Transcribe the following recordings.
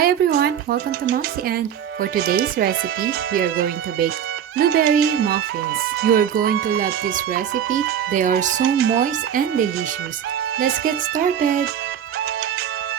Hi everyone! Welcome to MomZ, and for today's recipe, we are going to bake blueberry muffins. You are going to love this recipe. They are so moist and delicious. Let's get started!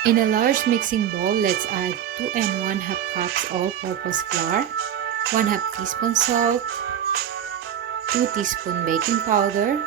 In a large mixing bowl, let's add 2 and 1/2 cups all-purpose flour, 1/2 teaspoon salt, 2 teaspoon baking powder.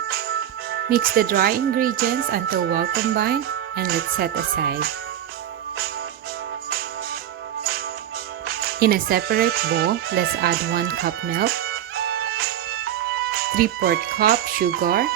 Mix the dry ingredients until well combined, and let's set aside. In a separate bowl, let's add 1 cup milk, 3/4 cup sugar,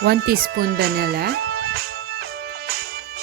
1 teaspoon vanilla,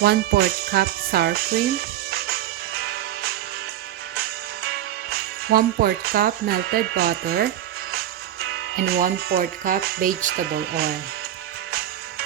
1/4 cup sour cream, 1/4 cup melted butter, and 1/4 cup vegetable oil.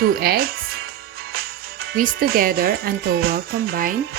2 eggs. Whisk together until well combined.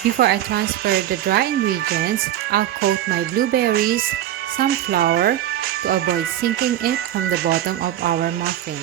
Before I transfer the dry ingredients, I'll coat my blueberries, some flour to avoid sinking it from the bottom of our muffin.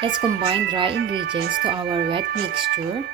Let's combine dry ingredients to our wet mixture.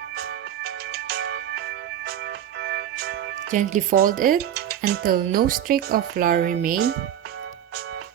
Gently fold it until no streak of flour remain.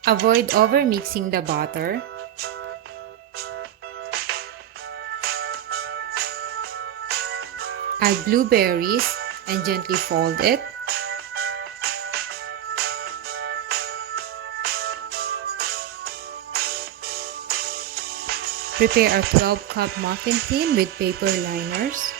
Avoid over-mixing the batter. Add blueberries and gently fold it. Prepare a 12-cup muffin tin with paper liners.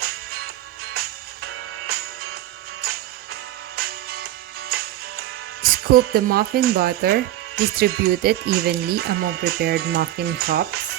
Scoop the muffin batter. Distribute it evenly among prepared muffin cups.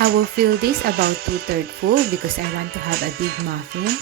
I will fill this about 2/3 full because I want to have a big muffin.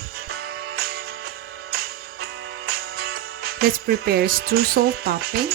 Let's prepare streusel topping.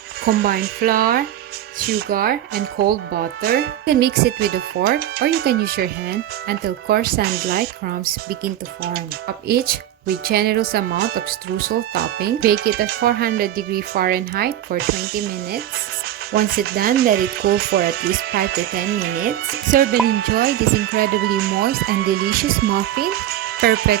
Combine flour, sugar, and cold butter. You can mix it with a fork or you can use your hand until coarse sand-like crumbs begin to form. Top each with generous amount of streusel topping. Bake it at 400° Fahrenheit for 20 minutes. Once it's done, let it cool for at least 5 to 10 minutes. Serve and enjoy this incredibly moist and delicious muffin. Perfect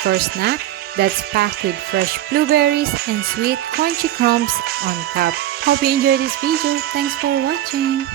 for snack that's packed with fresh blueberries and sweet crunchy crumbs on top. Hope you enjoyed this video. Thanks for watching.